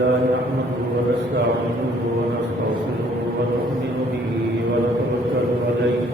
لله نحمده ونستعينه ونستغفره ونؤمن به ونتوكل عليه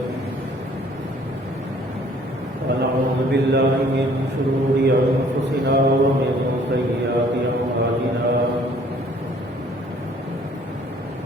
ونعوذ بالله من شرور أنفسنا ومن سيئات أعمالنا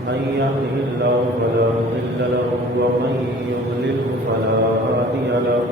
من يهده الله فلا مضل له ومن يضلله فلا هادي له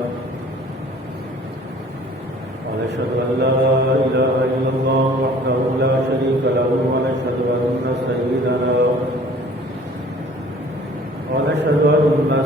ونشهد أن لا إله إلا الله وحده لا شريك له ونشهد أن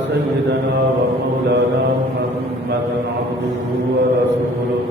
سيدنا ومولانا محمدا عبده ورسوله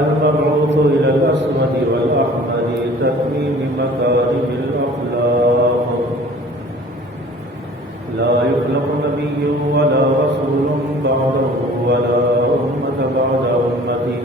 المبعوث إلى الأسود والأحمر تتميم مكارم الأخلاق لا يخلق نبي ولا رسول بعده ولا أمة بعد أمته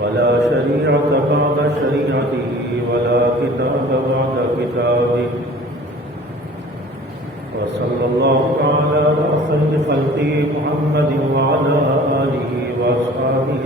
ولا شريعة بعد شريعته ولا كتاب بعد كتابه وصلى الله تعالى على خير خلقه محمد وعلى آله وأصحابه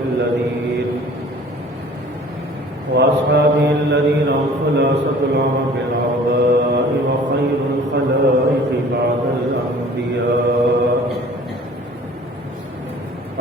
الذين هم خلاصة العرب العرباء وخير الخلائق بعد الأنبياء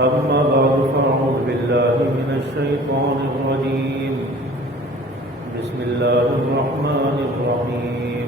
أما بعد فأعوذ بالله من الشيطان الرجيم بسم الله الرحمن الرحيم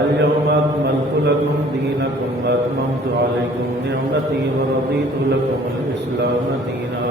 اليوم أكملت لكم دينكم وأتممت عليكم نعمتي ورضيت لكم الإسلام دينا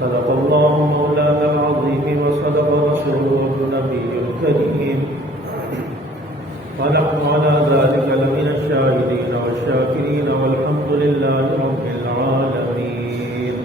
صدق الله مولانا العظيم وصدق رسوله النبي الكريم ونحن على ذلك لمن الشاهدين والشاكرين والحمد لله رب العالمين.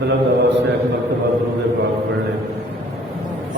بلغ واسع مرتبہ درود پاک پڑھ لیں.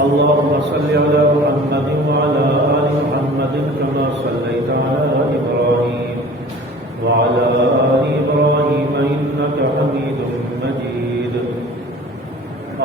اللهم صل على محمد وعلى آل محمد كما صليت على إبراهيم وعلى آل إبراهيم إنك حميد مجيد.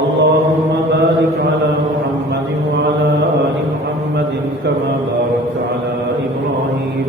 اللهم بارك على محمد وعلى آل محمد كما باركت على إبراهيم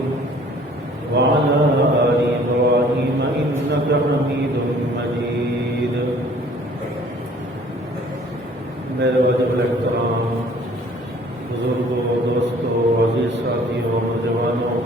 وعلى آل إبراهيم إنك حميد مجيد. میرے واجب الاحترام بزرگوں، دوستوں، عزیز ساتھیوں، نوجوانوں،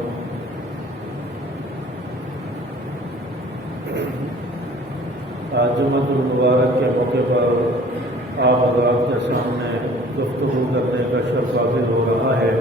آج جمعہ المبارک کے موقع پر آپ حضرات کے سامنے گفتگو کرنے کا شرف حاصل ہو رہا ہے.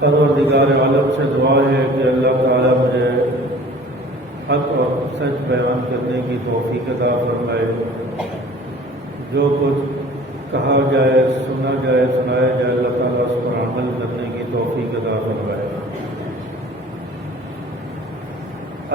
پروردگار عالم سے دعا ہے کہ اللہ تعالیٰ مجھے حق اور سچ بیان کرنے کی توفیق عطا فرمائے. جو کچھ کہا جائے، سنا جائے، سنایا جائے، اللہ تعالیٰ اس پر عمل کرنے کی توفیق عطا فرمائے.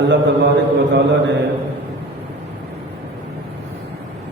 اللہ تبارک و تعالیٰ نے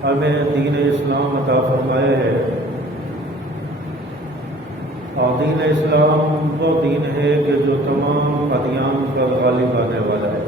ہمیں دین اسلام عطا فرمایا ہے، اور دین اسلام وہ دین ہے کہ جو تمام ادیان پر غالب آنے والا ہے.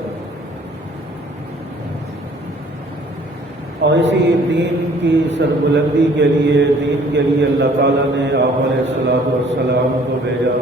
اور اسی دین کی سربلندی کے لیے، دین کے لیے اللہ تعالیٰ نے آپ علیہ السلام کو بھیجا،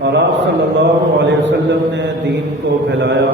اور آپ صلی اللہ علیہ وسلم نے دین کو پھیلایا.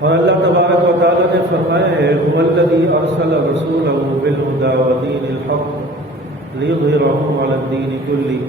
اور اللہ تبارک و تعالیٰ نے فرمایا ہے هو الذی ارسل رسولہ بالہدی ودین الحق لیظہرہ علی الدین کلہ.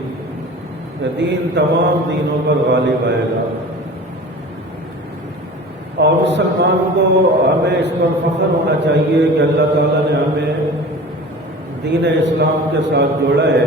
دین تمام دینوں پر غالب آئے گا، اور مسلمان کو ہمیں اس پر فخر ہونا چاہیے کہ اللہ تعالیٰ نے ہمیں دین اسلام کے ساتھ جوڑا ہے.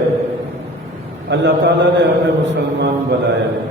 اللہ تعالیٰ نے ہمیں مسلمان بنایا ہے،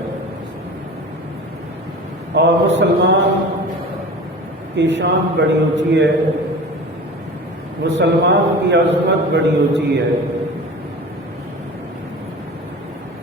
اور مسلمان کی شان بڑی اونچی ہے، مسلمان کی عظمت بڑی اونچی ہے.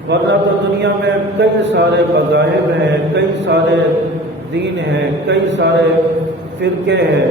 ورنہ تو دنیا میں کئی سارے مذاہب ہیں، کئی سارے دین ہیں، کئی سارے فرقے ہیں،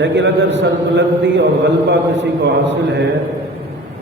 لیکن اگر سربلندی اور غلبہ کسی کو حاصل ہے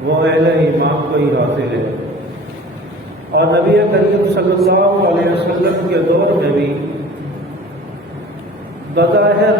وہ اہل ایمان کو ہی حاصل ہے. اور نبی کریم صلی اللہ علیہ وسلم کے دور میں بھی بظاہر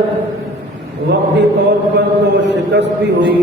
وقتی طور پر تو شکست بھی ہوئی،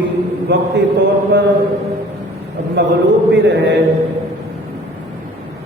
وقتی طور پر مغلوب بھی رہے،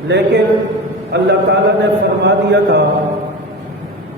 لیکن اللہ تعالیٰ نے فرما دیا تھا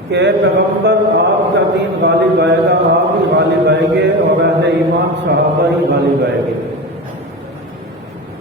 کہ اے پیغمبر آپ کا دین غالب آئے گا، آپ ہی غالب آئیں گے اور اہل ایمان صحابہ ہی غالب آئیں گے۔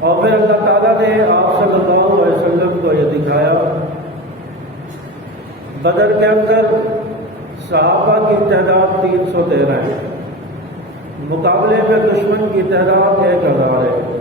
اور پھر اللہ تعالیٰ نے آپ صلی اللہ علیہ وسلم کو یہ دکھایا، بدر کے اندر صحابہ کی تعداد 313 ہے، مقابلے میں دشمن کی تعداد 1000 ہے۔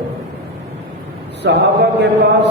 صحابہ کے پاس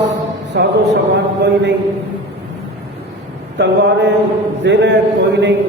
ساز و سامان کوئی نہیں، تلواریں زیریں کوئی نہیں،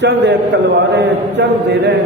چند ایک تلواریں، چند زیریں،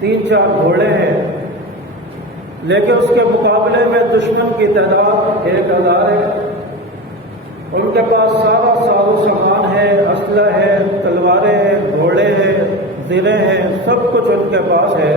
3-4 گھوڑے ہیں، لیکن اس کے مقابلے میں دشمن کی تعداد 1000 ہے۔ ان کے پاس سارا ساز و سامان ہے، اسلحہ ہے، تلواریں ہیں، گھوڑے ہیں، زیریں ہیں، سب کچھ ان کے پاس ہے،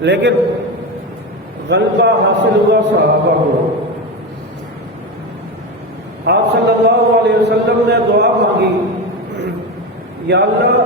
لیکن غلبہ حاصل ہوا صحابہ کو۔ آپ صلی اللہ علیہ وسلم نے دعا مانگی، یا اللہ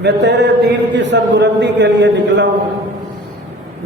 میں تیرے دین کی سربلندی کے لیے نکلا ہوں،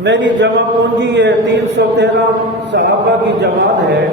میری جمع پونجی ہے 313 صحابہ کی جماعت ہے،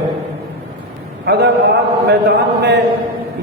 اگر آج میدان میں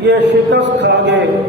یہ شکست کھا گئے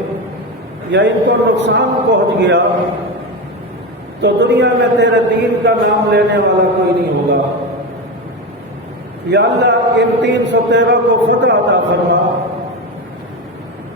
یا ان کو نقصان پہنچ گیا تو دنیا میں تیرے دین کا نام لینے والا کوئی نہیں ہوگا، یا اللہ ان 313 کو فتح عطا فرما۔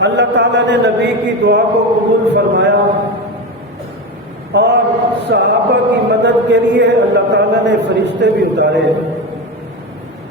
اللہ تعالیٰ نے نبی کی دعا کو قبول فرمایا اور صحابہ کی مدد کے لیے اللہ تعالیٰ نے فرشتے بھی اتارے،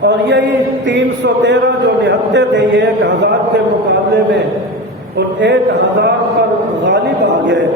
اور یہی 313 جو نہتے تھے یہ 1000 کے مقابلے میں ان 1000 پر غالب آ گئے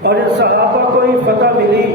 اور ان صحابہ کو ہی فتح ملی،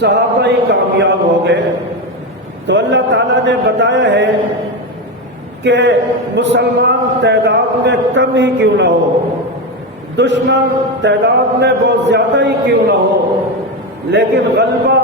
صحابہ ہی کامیاب ہو گئے۔ تو اللہ تعالیٰ نے بتایا ہے کہ مسلمان تعداد میں کم ہی کیوں نہ ہو، دشمن تعداد میں بہت زیادہ ہی کیوں نہ ہو، لیکن غلبہ،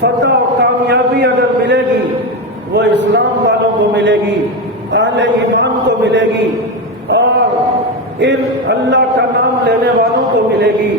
فتح اور کامیابی اگر ملے گی وہ اسلام والوں کو ملے گی، اہل ایمان کو ملے گی، اور ان اللہ کا نام لینے والوں کو ملے گی۔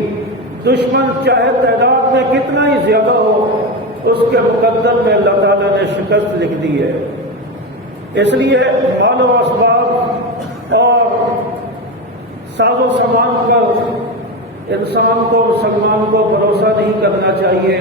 دشمن چاہے تعداد میں کتنا ہی زیادہ ہو، اس کے مقدر میں اللہ تعالیٰ نے شکست لکھ دی ہے۔ اس لیے مال و اسباب اور ساز و سامان پر انسان کو، مسلمان کو بھروسہ نہیں کرنا چاہیے۔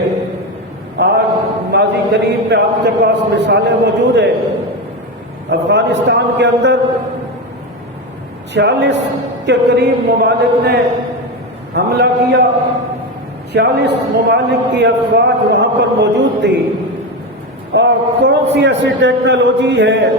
آج ماضی قریب میں آپ کے پاس مثالیں موجود ہیں، افغانستان کے اندر 46 کے قریب ممالک نے حملہ کیا، 46 ممالک کی افواج وہاں پر موجود تھی، اور کون سی ایسی ٹیکنالوجی ہے،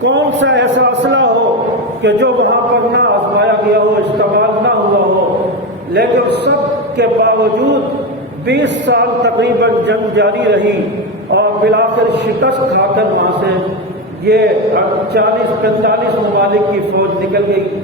کون سا ایسا اسلحہ ہو کہ جو وہاں پر نہ آزمایا گیا ہو، استعمال نہ ہوا ہو، لیکن سب کے باوجود 20 سال تقریباً جنگ جاری رہی اور بالآخر شکست کھا کر وہاں سے یہ 40-45 ممالک کی فوج نکل گئی،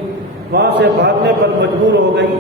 وہاں سے بھاگنے پر مجبور ہو گئی۔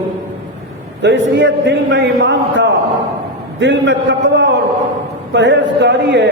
تو اس لیے دل میں ایمان تھا، دل میں تقوی اور پرہیزگاری ہے،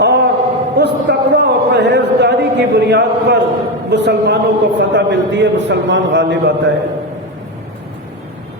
اور اس تقوی اور پرہیزگاری کی بنیاد پر مسلمانوں کو فتح ملتی ہے، مسلمان غالب آتا ہے۔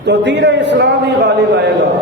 تو دین اسلام ہی غالب آئے گا۔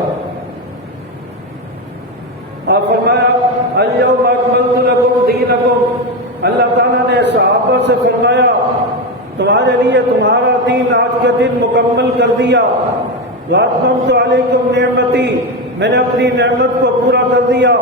آپ فرمایا الیوم اکملت لکم دینکم، اللہ تعالیٰ نے صحابہ سے فرمایا تمہارے لیے تمہارا دین آج کے دن مکمل کر دیا، واتممت علیکم نعمتی، میں نے اپنی نعمت کو پورا کر دیا،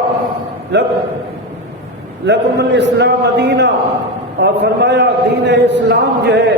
لکم الاسلام دینہ، اور فرمایا دین اسلام جو ہے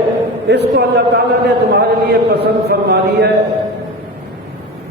اس کو اللہ تعالیٰ نے تمہارے لیے پسند فرما لیا ہے۔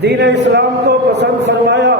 دین اسلام کو پسند فرمایا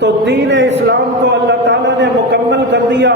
تو دین اسلام کو اللہ تعالیٰ نے مکمل کر دیا۔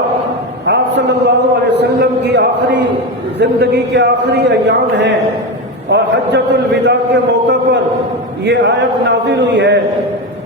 آپ صلی اللہ علیہ وسلم کی آخری زندگی کے آخری ایام ہیں اور حجۃ الوداع کے موقع پر یہ آیت نازل ہوئی ہے،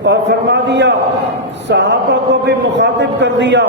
اور فرما دیا، صحابہ کو بھی مخاطب کر دیا،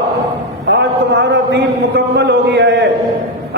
آج تمہارا دین مکمل ہو گیا ہے،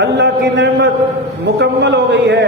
اللہ کی نعمت مکمل ہو گئی ہے،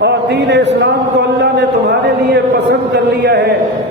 اور دین اسلام کو اللہ نے تمہارے لیے پسند کر لیا ہے۔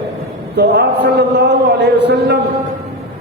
تو آپ صلی اللہ علیہ وسلم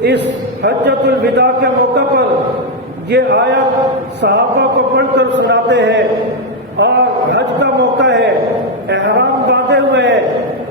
اس حجۃ الوداع کے موقع پر یہ آیت صحابہ کو پڑھ کر سناتے ہیں، اور حج کا موقع ہے، احرام باندھے ہوئے ہیں،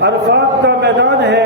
عرفات کا میدان ہے،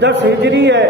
10 ہجری ہے،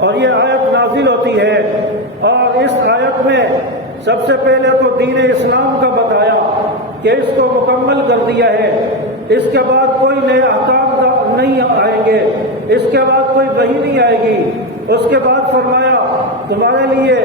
اور یہ آیت نازل ہوتی ہے، اور اس آیت میں سب سے پہلے تو دین اسلام کا بتایا کہ اس کو مکمل کر دیا ہے، اس کے بعد کوئی نئے احکام نہیں آئیں گے، اس کے بعد کوئی وحی نہیں آئے گی۔ اس کے بعد فرمایا تمہارے لیے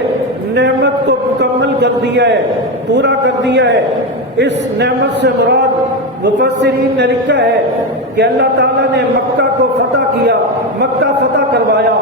نعمت کو مکمل کر دیا ہے، پورا کر دیا ہے۔ اس نعمت سے مراد مفسرین نے لکھا ہے کہ اللہ تعالیٰ نے مکہ کو فتح کیا، مکہ فتح کروایا،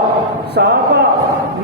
صحابہ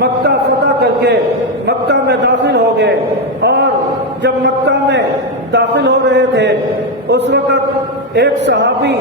مکہ فتح کر کے مکہ میں داخل ہو گئے، اور جب مکہ میں داخل ہو رہے تھے اس وقت ایک صحابی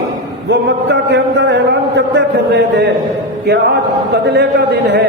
وہ مکہ کے اندر اعلان کرتے پھر رہے تھے کہ آج بدلے کا دن ہے،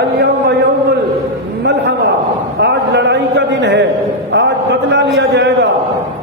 الیوم یوم الملحمہ، آج لڑائی کا دن ہے، آج بدلہ لیا جائے گا،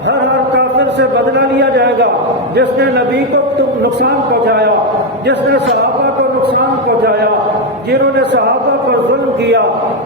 ہر کافر سے بدلہ لیا جائے گا جس نے نبی کو نقصان پہنچایا، جس نے صحابہ کو نقصان پہنچایا، جنہوں نے صحابہ پر ظلم کیا،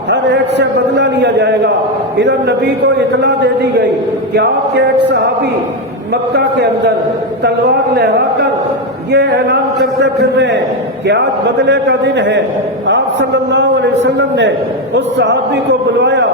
ہر ایک سے بدلہ لیا جائے گا۔ ادھر نبی کو اطلاع دے دی گئی کہ آپ کے ایک صحابی مکہ کے اندر تلوار لہرا کر یہ اعلان کرتے پھر رہے ہیں کہ آج بدلے کا دن ہے۔ آپ صلی اللہ علیہ وسلم نے اس صحابی کو بلوایا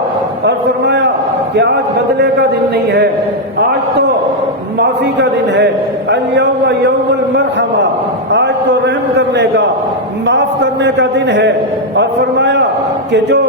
اور فرمایا کہ آج بدلے کا دن نہیں ہے، آج تو معافی کا دن ہے، الیوم یوم المرحمہ، آج تو رحم کرنے کا، معاف کرنے کا دن ہے۔ اور فرمایا کہ جو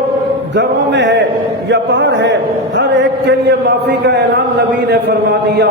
گھروں میں ہے یا باہر ہے ہر ایک کے لیے معافی کا اعلان نبی نے فرما دیا۔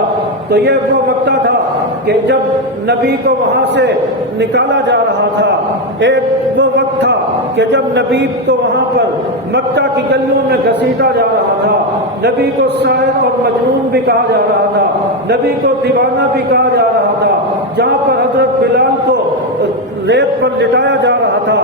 تو یہ وہ وقت تھا کہ جب نبی کو وہاں سے نکالا جا رہا تھا، ایک وہ وقت تھا کہ جب نبی کو وہاں پر مکہ کی گلیوں میں گھسیٹا جا رہا تھا، نبی کو شاعر اور مجنون بھی کہا جا رہا تھا، نبی کو دیوانہ بھی کہا جا رہا تھا، جہاں پر حضرت بلال کو ریت پر لٹایا جا رہا تھا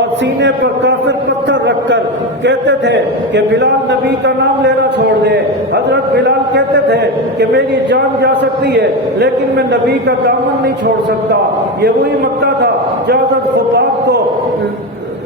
اور سینے پر کافر پتھر رکھ کر کہتے تھے کہ بلال نبی کا نام لینا چھوڑ دے۔ حضرت بلال کہتے تھے کہ میری جان جا سکتی ہے لیکن میں نبی کا دامن نہیں چھوڑ سکتا۔ یہ وہی مکہ تھا جہاں حضرت خباب کو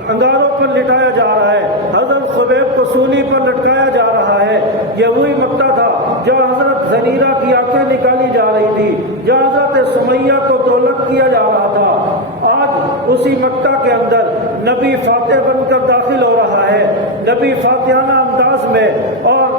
انگاروں پر لٹایا جا رہا ہے، حضرت خبیب کو سولی پر لٹکایا جا رہا ہے۔ یہ وہی مکہ تھا جہاں حضرت زنیرہ کی آنکھیں نکالی جا رہی تھی، جہاں حضرت سمیہ کو دولت کیا جا رہا تھا۔ آج اسی مکہ کے اندر نبی فاتح بن کر داخل ہو رہا ہے، نبی فاتحانہ انداز میں، اور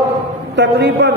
تقریباً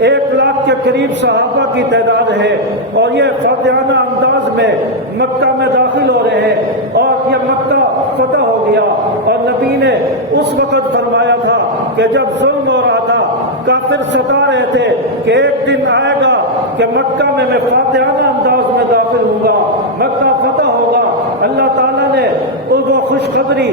1 لاکھ کے قریب صحابہ کی تعداد ہے، اور یہ فاتحانہ انداز میں مکہ میں داخل ہو رہے ہیں، اور یہ مکہ فتح ہو گیا۔ اور نبی نے اس وقت فرمایا تھا کہ جب ظلم ہو رہا تھا، کافر ستا رہے تھے کہ ایک دن آئے گا کہ مکہ میں فاتحانہ انداز میں داخل ہوں گا، مکہ فتح ہوگا۔ اللہ تعالیٰ نے وہ خوشخبری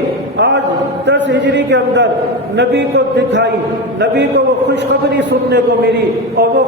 آج 10 ہجری کے اندر نبی کو دکھائی، نبی کو وہ خوشخبری سننے کو ملی، اور وہ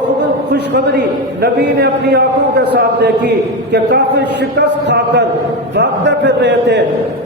خوشخبری نبی نے اپنی آنکھوں کے ساتھ دیکھی کہ کافر شکست کھا کر بھاگتے پھر رہے تھے،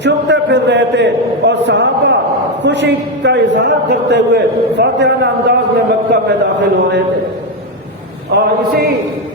چھپتے پھر رہے تھے، اور صحابہ خوشی کا اظہار کرتے ہوئے فاتحانہ انداز میں مکہ میں داخل ہو رہے تھے۔ اور اسی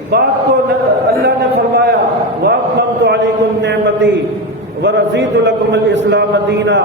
بات کو اللہ نے فرمایا وَأَتْمَمْتُ عَلَيْكُمْ نِعْمَتِي وَرَضِيتُ لَكُمُ الْإِسْلَامَ دِينًا،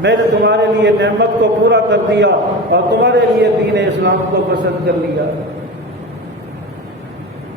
میں نے تمہارے لیے نعمت کو پورا کر دیا اور تمہارے لیے دین اسلام کو پسند کر لیا۔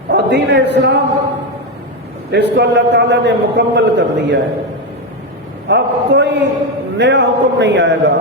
اور دین اسلام اس کو اللہ تعالیٰ نے مکمل کر دیا ہے۔ اب کوئی نیا حکم نہیں آئے گا،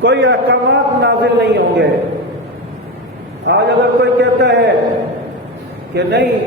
کوئی احکامات نازل نہیں ہوں گے۔ آج اگر کوئی کہتا ہے کہ نہیں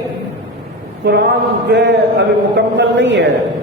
قرآن جو ہے ابھی مکمل نہیں ہے،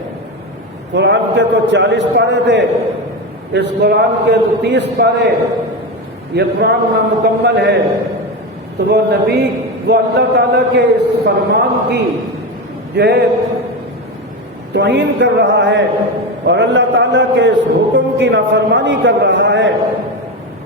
قرآن کے تو 40 پارے تھے، اس قرآن کے 30 پارے، یہ قرآن نامکمل ہے، تو وہ نبی وہ اللہ تعالیٰ کے اس فرمان کی جو ہے توہین کر رہا ہے اور اللہ تعالیٰ کے اس حکم کی نافرمانی کر رہا ہے،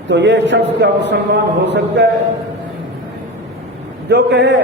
تو یہ شخص کا مسلمان ہو سکتا ہے؟ جو کہے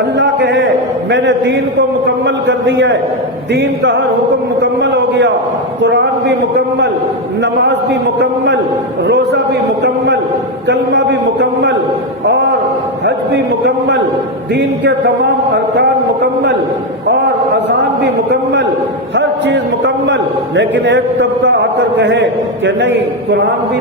اللہ کہے میں نے دین کو مکمل کر دیا ہے، دین کا ہر حکم مکمل ہو گیا، قرآن بھی مکمل، نماز بھی مکمل، روزہ بھی مکمل، کلمہ بھی مکمل، اور حج بھی مکمل، دین کے تمام ارکان مکمل، اور اذان بھی مکمل، ہر چیز مکمل، لیکن ایک طبقہ آ کر کہے کہ نہیں قرآن بھی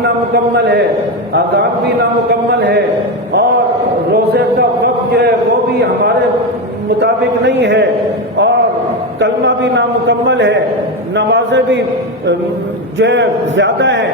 نامکمل ہے، اذان بھی نامکمل ہے، اور روزے کا وقت جو ہے وہ بھی ہمارے مطابق نہیں ہے، اور کلمہ بھی نامکمل ہے، نمازیں بھی جو ہے زیادہ ہیں،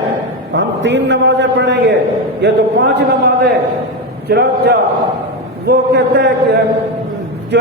ہم 3 نمازیں پڑھیں گے، یہ تو 5 نمازیں، چنانچہ وہ کہتا ہے کہ جو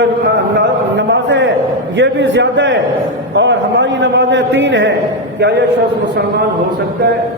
نمازیں یہ بھی زیادہ ہے اور ہماری نمازیں 3 ہیں، کیا یہ شخص مسلمان ہو سکتا ہے؟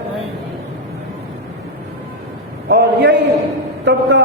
اور یہی طبقہ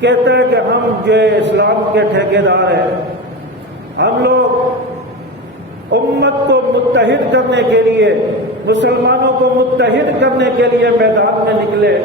کہتا ہے کہ ہم جو اسلام کے ٹھیکیدار ہیں، ہم لوگ امت کو متحد کرنے کے لیے، مسلمانوں کو متحد کرنے کے لیے میدان میں نکلے،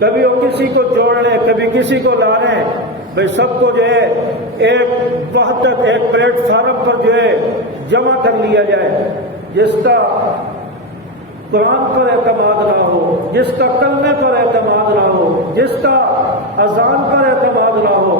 کبھی وہ کسی کو جوڑ لیں، کبھی کسی کو لا رہے ہیں، بھئی سب کو جو ہے ایک وحدت، ایک پلیٹ فارم پر جو ہے جمع کر لیا جائے، جس کا قرآن پر اعتماد نہ ہو، جس کا کلمے پر اعتماد نہ ہو، جس کا اذان پر اعتماد نہ ہو،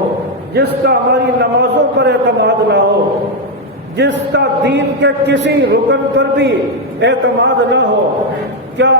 جس کا ہماری نمازوں پر اعتماد نہ ہو، جس کا دین کے کسی رکن پر بھی اعتماد نہ ہو، کیا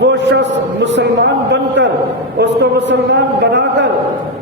وہ شخص مسلمان بن کر، اس کو مسلمان بنا کر،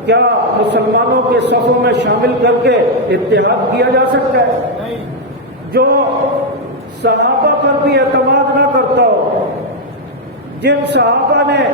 کیا مسلمانوں کے صفوں میں شامل کر کے اتحاد کیا جا سکتا ہے؟ جو صحابہ پر بھی اعتماد نہ کرتا ہو، جن صحابہ نے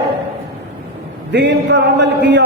دین پر عمل کیا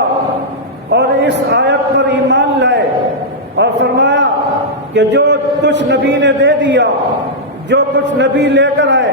اور اس آیت پر ایمان لائے اور فرمایا کہ جو کچھ نبی نے دے دیا، جو کچھ نبی لے کر آئے،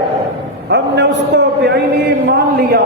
ہم نے اس کو بعینی مان لیا،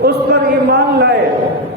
اس پر ایمان لائے،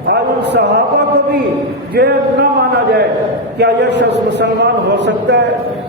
آج ان صحابہ کو بھی یہ نہ مانا جائے، کیا یہ شخص مسلمان ہو سکتا ہے؟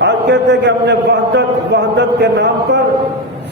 آج کہتے ہیں کہ ہم نے وحدت کے نام پر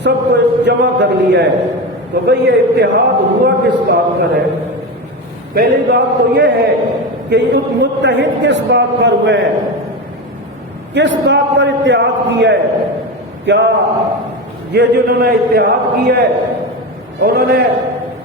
سب کو جمع کر لیا ہے، تو بھئی یہ اتحاد ہوا کس بات پر ہے؟ پہلی بات تو یہ ہے کہ متحد کس بات پر ہوئے ہیں، کس بات پر اتحاد کیا ہے؟ کیا یہ جنہوں نے اتحاد کیا ہے انہوں نے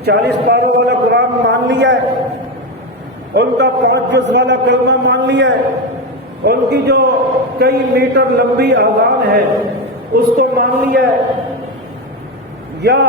40 پاروں والا قرآن مان لیا ہے، ان کا 5 جز والا کلمہ مان لیا ہے، ان کی جو کئی میٹر لمبی اذان ہے اس کو مان لیا ہے، یا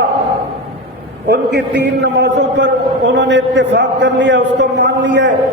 ان کی 3 نمازوں پر انہوں نے اتفاق کر لیا، اس کو مان لیا ہے؟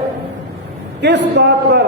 کس بات پر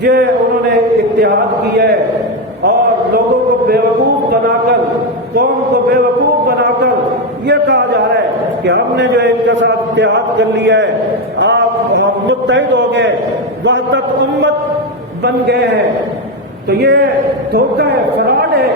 یہ انہوں نے اتحاد کیا ہے اور لوگوں کو بیوقوف بنا کر، قوم کو بیوقوف بنا کر یہ کہا جا رہا ہے کہ ہم نے جو ان کے ساتھ اتحاد کر لیا ہے، آپ متحد ہو گئے، وحدت امت بن گئے ہیں؟ تو یہ دھوکہ ہے، فراڈ ہے،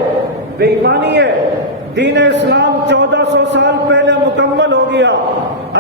بے ایمانی ہے۔ دین اسلام 1400 سال پہلے مکمل ہو گیا،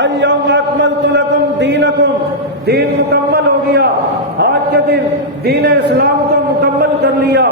الیوم اکملت لکم دینکم، دین مکمل ہو گیا، آج کے دن دین اسلام کو مکمل کر لیا،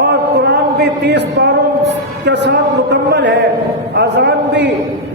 اور قرآن بھی 30 پاروں کے ساتھ مکمل ہے، اذان بھی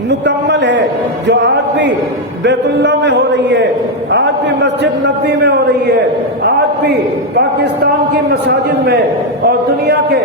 مکمل ہے، جو آج بھی بیت اللہ میں ہو رہی ہے، آج بھی مسجد نبوی میں ہو رہی ہے، آج بھی پاکستان کی مساجد میں اور دنیا کے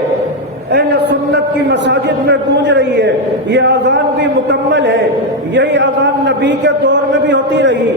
اہل سنت کی مساجد میں گونج رہی ہے، یہ اذان بھی مکمل ہے۔ یہی اذان نبی کے دور میں بھی ہوتی رہی،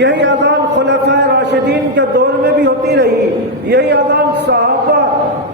یہی اذان خلفائے راشدین کے دور میں بھی ہوتی رہی، یہی اذان صحابہ،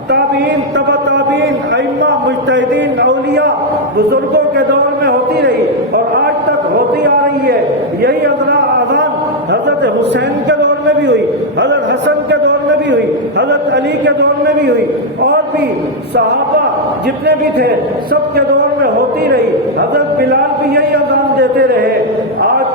تابعین، تبع تابعین، ائمہ، مجتہدین، اولیاء، بزرگوں کے دور میں ہوتی رہی اور آج تک ہوتی آ رہی ہے۔ یہی اذان حضرت حسین کے دور میں بھی ہوئی، حضرت حسن کے دور میں بھی ہوئی، حضرت علی کے دور میں بھی ہوئی، اور بھی صحابہ جتنے بھی تھے سب کے دور میں ہوتی رہی۔ حضرت بلال بھی یہی اذان دیتے رہے۔ آج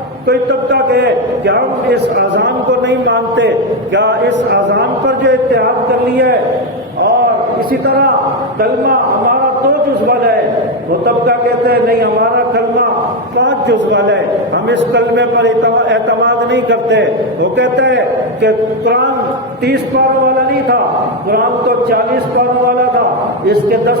کوئی طبقہ کہے کہ ہم اس اذان کو نہیں مانتے، کیا اس اذان پر جو اتحاد کر لیا ہے؟ اور اسی طرح کلمہ ہمارا 2 جز والا ہے، وہ طبقہ کہتے ہیں نہیں، ہمارا کلمہ 5 جز والا ہے، ہم اس کلمے پر اعتماد نہیں کرتے۔ وہ کہتا ہے کہ قرآن 30 پاروں والا نہیں تھا، قرآن تو 40 پاروں والا تھا، اس کے 10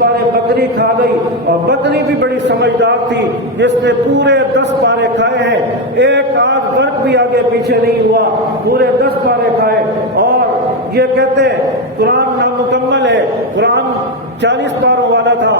پارے بکری کھا گئی، اور بکری بھی بڑی سمجھدار تھی جس نے پورے 10 پارے کھائے ہیں، ایک آدھ فرق بھی آگے پیچھے نہیں ہوا، پورے 10 پارے کھائے۔ اور یہ کہتے ہیں قرآن نامکمل ہے، قرآن 40 پاروں والا تھا،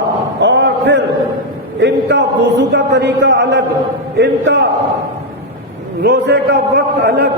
اور پھر ان کا وضو کا طریقہ الگ، ان کا روزے کا وقت الگ،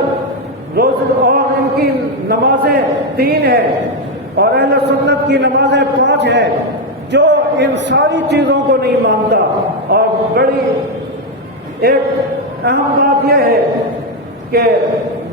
اور ان کی نمازیں 3 ہیں اور اہل سنت کی نمازیں 5 ہیں۔ جو ان ساری چیزوں کو نہیں مانتا، اور بڑی ایک اہم بات یہ ہے کہ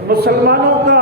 مسلمانوں کا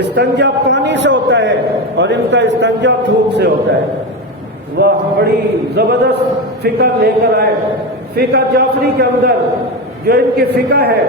استنجا پانی سے ہوتا ہے اور ان کا استنجا تھوک سے ہوتا ہے۔ وہ بڑی زبردست فقہ لے کر آئے. فقہ جعفری کے اندر جو ان کی فقہ ہے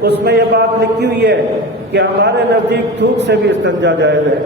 اس میں یہ بات لکھی ہوئی ہے کہ ہمارے نزدیک تھوک سے بھی استنجا جائز ہے.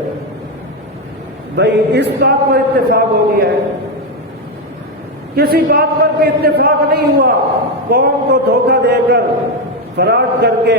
بھائی اس بات پر اتفاق ہو گیا ہے. کسی بات پر بھی اتفاق نہیں ہوا. قوم کو دھوکہ دے کر، فراڈ کر کے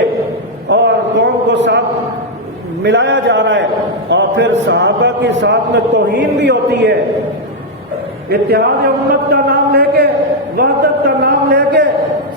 اور قوم کو ساتھ ملایا جا رہا ہے، اور پھر صحابہ کے ساتھ میں توہین بھی ہوتی ہے. اتحاد امت کا نام لے کے، وحدت کا نام لے کے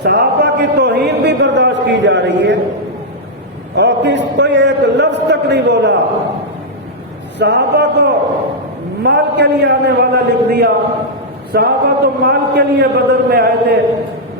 صحابہ کی توہین بھی برداشت کی جا رہی ہے، اور کوئی ایک لفظ تک نہیں بولا. صحابہ کو مال کے لیے آنے والا لکھ دیا. صحابہ تو مال کے لیے بدر میں آئے تھے،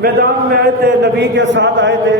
میدان میں آئے تھے، نبی کے ساتھ آئے تھے.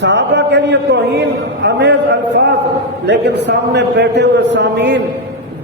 صحابہ کے لیے توہین آمیز الفاظ، لیکن سامنے بیٹھے ہوئے سامعین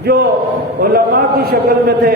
جو علماء کی شکل میں تھے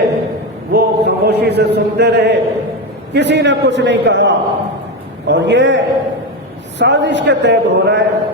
وہ خاموشی سے سنتے رہے، کسی نے کچھ نہیں کہا. اور یہ سازش کے تحت ہو رہا ہے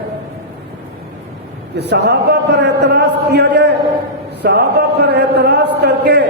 کہ صحابہ پر اعتراض کیا جائے، صحابہ پر اعتراض کر کے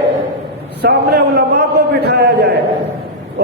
سامنے علماء کو بٹھایا جائے،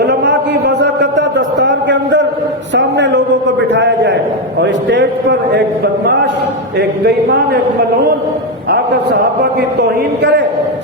علماء کی وضاقتہ دستار کے اندر سامنے لوگوں کو بٹھایا جائے، اور اسٹیج پر ایک بدماش، ایک بے ایمان، ایک ملعون آ کر صحابہ کی توہین کرے،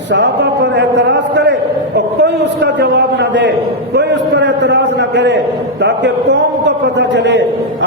صحابہ پر اعتراض کرے، اور کوئی اس کا جواب نہ دے، کوئی اس پر اعتراض نہ کرے، تاکہ قوم کو پتہ چلے،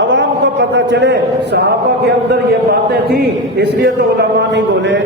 عوام کو پتہ چلے صحابہ کے اندر یہ باتیں تھیں. اس لیے تو علماء نہیں بولے،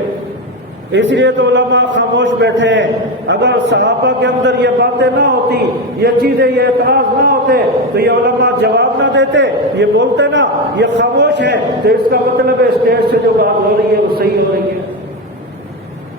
اس لیے تو علماء خاموش بیٹھے ہیں. اگر صحابہ کے اندر یہ باتیں نہ ہوتی، یہ چیزیں، یہ اعتراض نہ ہوتے، تو یہ علماء جواب نہ دیتے، یہ بولتے نا، یہ خاموش ہے، تو اس کا مطلب ہے اسٹیج سے جو بات ہو رہی ہے وہ صحیح ہو رہی ہے.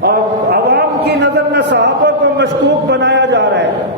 اور عوام کی نظر میں صحابہ کو مشکوک بنایا جا رہا ہے.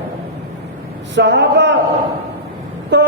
صحابہ کو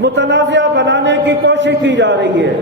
متنازع بنانے کی کوشش کی جا رہی ہے،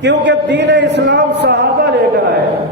کیونکہ دین اسلام صحابہ لے کر آئے.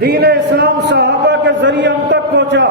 دین اسلام صحابہ کے ذریعے ہم تک پہنچا.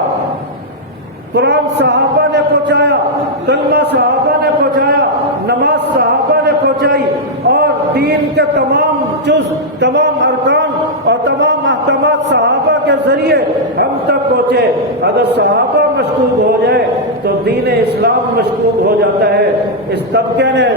قرآن صحابہ نے پہنچایا، کلمہ صحابہ نے پہنچایا، نماز صحابہ نے پہنچائی، اور دین کے تمام جز، تمام ارکان اور تمام احکامات صحابہ کے ذریعے ہم تک پہنچے. اگر صحابہ مشکوک ہو جائے تو دین اسلام مشکوک ہو جاتا ہے. اس طبقے نے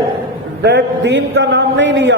دین کا نام نہیں لیا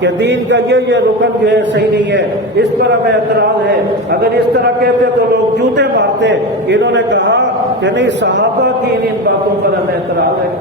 کہ دین کا یہ رکن جو ہے صحیح نہیں ہے، اس پر ہمیں اعتراض ہے. اگر اس طرح کہتے تو لوگ جوتے مارتے. انہوں نے کہا کہ نہیں، صحابہ کی ان باتوں پر ہمیں اعتراض ہے.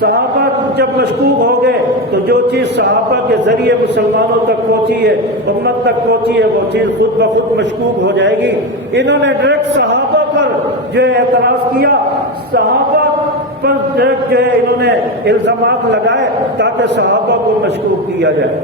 صحابہ جب مشکوک ہو گئے تو جو چیز صحابہ کے ذریعے مسلمانوں تک پہنچی ہے، امت تک پہنچی ہے، وہ چیز خود بخود مشکوک ہو جائے گی. انہوں نے ڈائریکٹ صحابہ پر جو ہے اعتراض کیا، صحابہ پر ڈائریکٹ جو ہے انہوں نے الزامات لگائے تاکہ صحابہ کو مشکوک کیا جائے.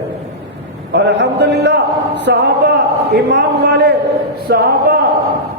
اور الحمدللہ صحابہ ایمان والے، صحابہ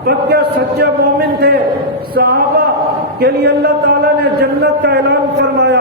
پکے سچے مومن تھے. صحابہ کے لیے اللہ تعالیٰ نے جنت کا اعلان فرمایا،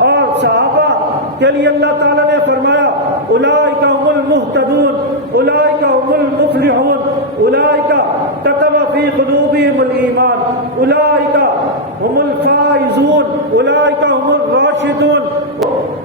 اور صحابہ کے لیے اللہ تعالیٰ نے فرمایا اولئک هم المهتدون، اولئک هم المفلحون، اولئک كتب في قلوبهم الایمان، اولئک هم الفائزون، اولئک هم الراشدون.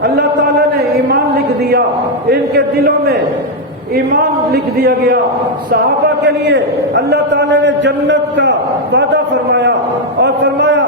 اللہ تعالیٰ نے ایمان لکھ دیا، ان کے دلوں میں ایمان لکھ دیا گیا. صحابہ کے لیے اللہ تعالیٰ نے جنت کا وعدہ فرمایا، اور فرمایا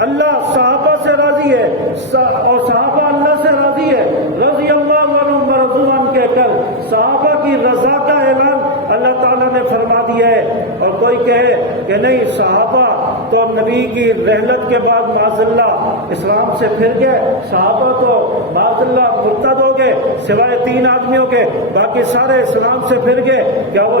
اللہ صحابہ سے راضی ہے، اور صحابہ اللہ سے راضی ہے. رضی اللہ عنہم ورضوا عنہ کہہ کر صحابہ کی رضا کا اعلان اللہ تعالیٰ نے فرما دیا ہے. اور کوئی کہے کہ نہیں، صحابہ تو نبی کی رحلت کے بعد معاذ اللہ اسلام سے پھر گئے، صحابہ تو معاذ اللہ مرتد ہو گئے سوائے 3 آدمیوں کے، باقی سارے اسلام سے پھر گئے، کیا وہ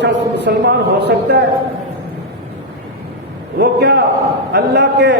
شخص مسلمان ہو سکتا ہے؟ وہ کیا اللہ کے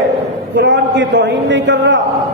قرآن کی توہین نہیں کر رہا؟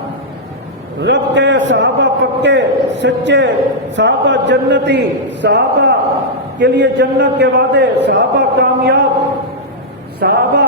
رب کے صحابہ پکے سچے، صحابہ جنتی، صحابہ کے لیے جنت کے وعدے، صحابہ کامیاب، صحابہ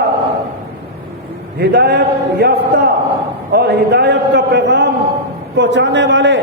ہدایت یافتہ اور ہدایت کا پیغام پہنچانے والے.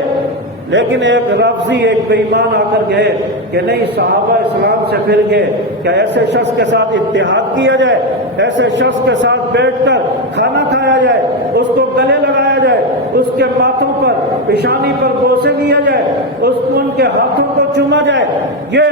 لیکن ایک رافضی ایک بے ایمان آ کر گئے کہ نہیں صحابہ اسلام سے پھر گئے، کہ ایسے شخص کے ساتھ اتحاد کیا جائے، ایسے شخص کے ساتھ بیٹھ کر کھانا کھایا جائے، اس کو گلے لگایا جائے، اس کے ماتھوں پر پیشانی پر بوسے دیا جائے، اس کو ان کے ہاتھوں کو چوما جائے، یہ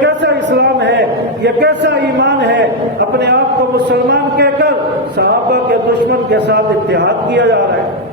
کیسا اسلام ہے، یہ کیسا ایمان ہے؟ اپنے آپ کو مسلمان کہہ کر صحابہ کے دشمن کے ساتھ اتحاد کیا جا رہا ہے۔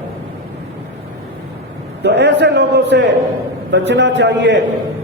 تو ایسے لوگوں سے بچنا چاہیے،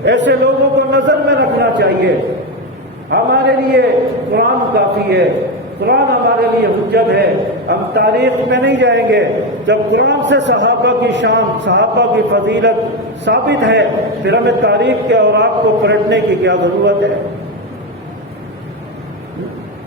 ایسے لوگوں کو نظر میں رکھنا چاہیے۔ ہمارے لیے قرآن کافی ہے، قرآن ہمارے لیے حجت ہے، ہم تاریخ میں نہیں جائیں گے۔ جب قرآن سے صحابہ کی شان، صحابہ کی فضیلت ثابت ہے، پھر ہمیں تاریخ کے اوراق کو پلٹنے کی کیا ضرورت ہے؟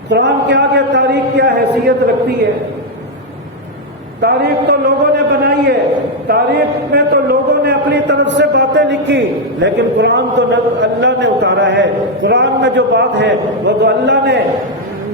قرآن کے آگے تاریخ کیا حیثیت رکھتی ہے؟ تاریخ تو لوگوں نے بنائی ہے، تاریخ میں تو لوگوں نے اپنی طرف سے باتیں لکھی، لیکن قرآن تو اللہ نے اتارا ہے۔ قرآن میں جو بات ہے وہ تو اللہ نے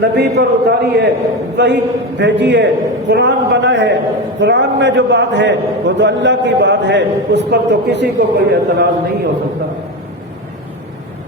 نبی پر اتاری ہے، وہی بھیجی ہے، قرآن بنا ہے۔ قرآن میں جو بات ہے وہ تو اللہ کی بات ہے، اس پر تو کسی کو کوئی اعتراض نہیں ہو سکتا۔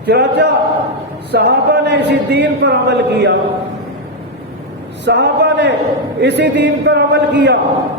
چنانچہ صحابہ نے اسی دین پر عمل کیا، صحابہ نے اسی دین پر عمل کیا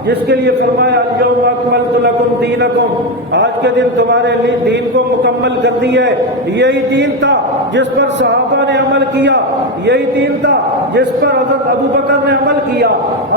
جس کے لیے فرمایا الیوم اکملت لکم دینکم، آج کے دن تمہارے لیے دین کو مکمل کر دیا ہے۔ یہی دین تھا جس پر صحابہ نے عمل کیا، یہی دین تھا جس پر حضرت ابو بکر نے عمل کیا۔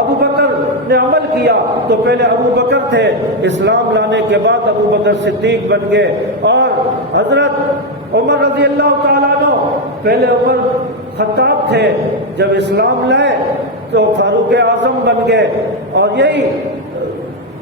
ابو بکر نے عمل کیا تو پہلے ابو بکر تھے، اسلام لانے کے بعد ابو بکر صدیق بن گئے، اور حضرت عمر رضی اللہ تعالیٰ عنہ پہلے عمر خطاب تھے، جب اسلام لائے تو فاروق اعظم بن گئے، اور یہی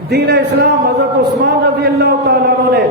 دین اسلام حضرت عثمان رضی اللہ تعالیٰ عنہ نے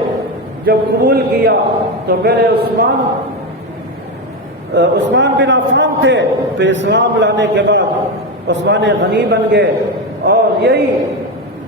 جب قبول کیا تو پہلے عثمان بن عفان تھے، پھر اسلام لانے کے بعد عثمان غنی بن گئے، اور یہی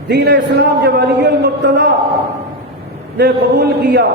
دین اسلام جب علی المرتضی نے قبول کیا،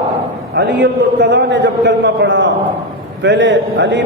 علی المرتضی نے جب کلمہ پڑھا، پہلے علی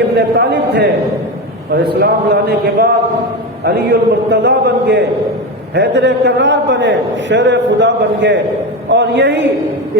ابن طالب تھے، اور اسلام لانے کے بعد علی المرتضی بن گئے، حیدر کرار بنے، شیر خدا بن گئے، اور یہی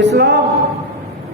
اسلام،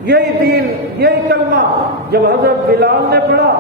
یہی دین، یہی کلمہ جب حضرت بلال نے پڑھا،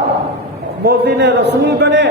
مؤذن رسول بنے،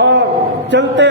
اور چلتے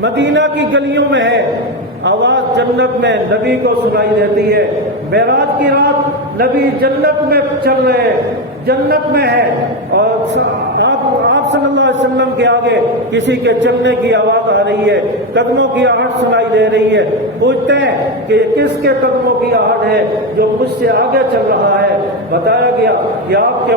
مدینہ کی گلیوں میں ہے، آواز جنت میں نبی کو سنائی دیتی ہے، معراج کی رات نبی جنت میں چل رہے ہیں، جنت میں ہے، اور آپ صلی اللہ علیہ وسلم کے آگے کسی کے چلنے کی آواز آ رہی ہے، قدموں کی آہٹ سنائی دے رہی ہے، پوچھتے ہیں کہ کس کے قدموں کی آہٹ ہے جو مجھ سے آگے چل رہا ہے؟ بتایا گیا کہ آپ کے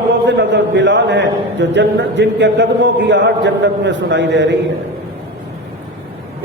مؤذن حضرت بلال ہیں جو جن کے قدموں کی آہٹ جنت میں سنائی دے رہی ہے۔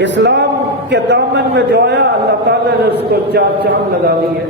اسلام کے دامن میں جو آیا، اللہ تعالیٰ نے اس کو چار چاند لگا دیے،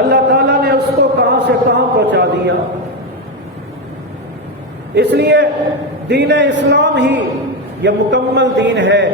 اللہ تعالیٰ نے اس کو کہاں سے کہاں پہنچا دیا۔ اس لیے دین اسلام ہی یہ مکمل دین ہے،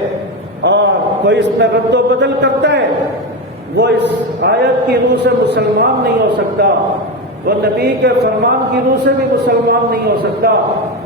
اور کوئی اس میں رد و بدل کرتا ہے وہ اس آیت کی روح سے مسلمان نہیں ہو سکتا، وہ نبی کے فرمان کی روح سے بھی مسلمان نہیں ہو سکتا۔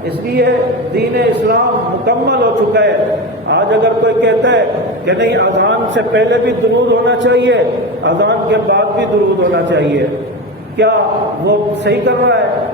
اس لیے دین اسلام مکمل ہو چکا ہے۔ آج اگر کوئی کہتا ہے کہ نہیں اذان سے پہلے بھی درود ہونا چاہیے، اذان کے بعد بھی درود ہونا چاہیے، کیا وہ صحیح کر رہا ہے؟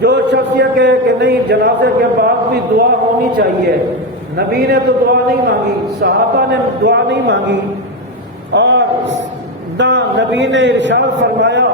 جو شخص یہ کہے کہ نہیں جنازے کے بعد بھی دعا ہونی چاہیے، نبی نے تو دعا نہیں مانگی، صحابہ نے دعا نہیں مانگی، اور نہ نبی نے ارشاد فرمایا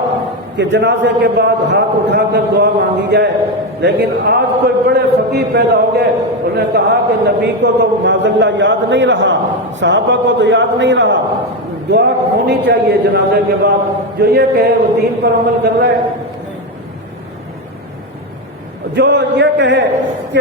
کہ جنازے کے بعد ہاتھ اٹھا کر دعا مانگی جائے، لیکن آج کوئی بڑے فقیر پیدا ہو گئے، انہوں نے کہا کہ نبی کو تو معاذ اللہ یاد نہیں رہا، صحابہ کو تو یاد نہیں رہا، دعا ہونی چاہیے جنازے کے بعد۔ جو یہ کہے وہ دین پر عمل کر رہا ہے۔ جو یہ کہے کہ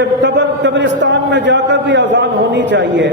قبرستان میں جا کر بھی اذان ہونی چاہیے،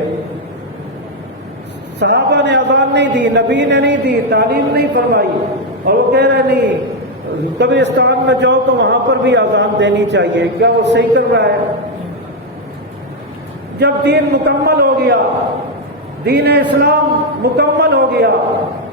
صحابہ نے اذان نہیں دی، نبی نے نہیں دی، تعلیم نہیں فرمائی، اور وہ کہہ رہے نہیں قبرستان میں جاؤ تو وہاں پر بھی اذان دینی چاہیے، کیا وہ صحیح کر رہا ہے؟ جب دین مکمل ہو گیا، دین اسلام مکمل ہو گیا،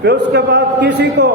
پھر اس کے بعد کسی کو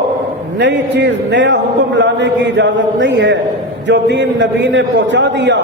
نئی چیز، نیا حکم لانے کی اجازت نہیں ہے۔ جو دین نبی نے پہنچا دیا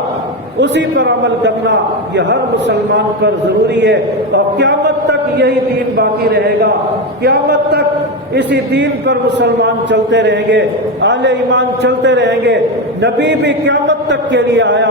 اسی پر عمل کرنا یہ ہر مسلمان پر ضروری ہے، اور قیامت تک تک یہی دین باقی رہے گا، قیامت تک اسی دین پر مسلمان چلتے رہیں گے، اہل ایمان چلتے رہیں گے۔ نبی بھی قیامت تک کے لیے آیا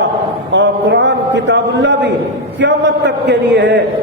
اور قرآن کتاب اللہ بھی قیامت تک کے لیے ہے۔